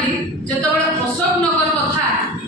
काली जितेबाला अशोक नगर कथा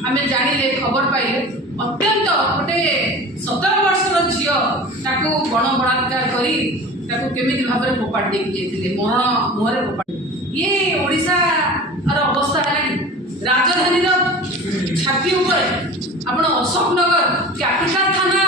आम जानिले खबर पाइले अत्यंत गोटे 17 वर्षर झील ताकू गण बलात्कार करी केमिति भाव में फोपाड़ देते मरण मुहर फोपाड़ ये ओडिशा अवस्था है राजधानी छाती आपण अशोक नगर कैपिटल थाना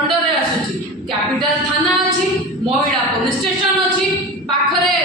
अंडर रे आसुची कैपिटल थाना अच्छी महिला पुलिस स्टेशन अच्छी पाखरे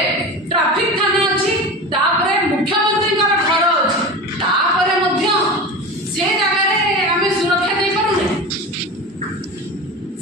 ट्रैफिक थाना अच्छी तापरे मुख्यमंत्री का घर अच्छी तापरे मध्य से जगह रे आमे सुरक्षा दे पारुने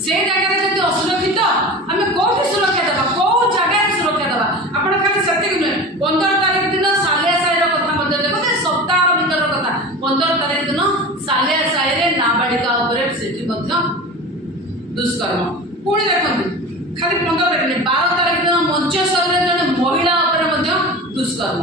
से जगह रे जति असुरक्षित आमे कोठी सुरक्षा देबा को जगह रे सुरक्षा देबा आपण खाली सत्य कि 15 तारीख दिन सालिया साइर कथा मध्य देखो सप्ताह भीतर कथा 15 तारीख दिन सालिया साइरे नाबालिका उपरे सेठी मध्य दुष्कर्म पुणी देखते खाली 15 तारीख 12 तारीख दिन मंचेश्वर में जन महिला दुष्कर्म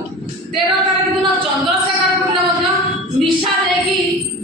13 तारीख दिन चंद्रशेखरपुर निशा देकी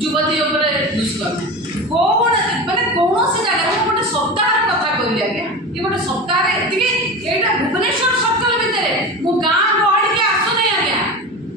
युवती दुष्कर्म कौन माने कौन से जगह गोटे सप्ताह कथा कहली आज्ञा ये गोटे सप्ताह एटा भुवनेश्वर सर्कल भितर मु गाँ गहड़ी के आसुनी आज्ञा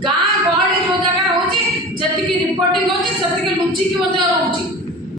गाँ गहड़ी जो जगह रोची जतिकी रिपोर्टिंग होची सतिकी लुचिकी रोची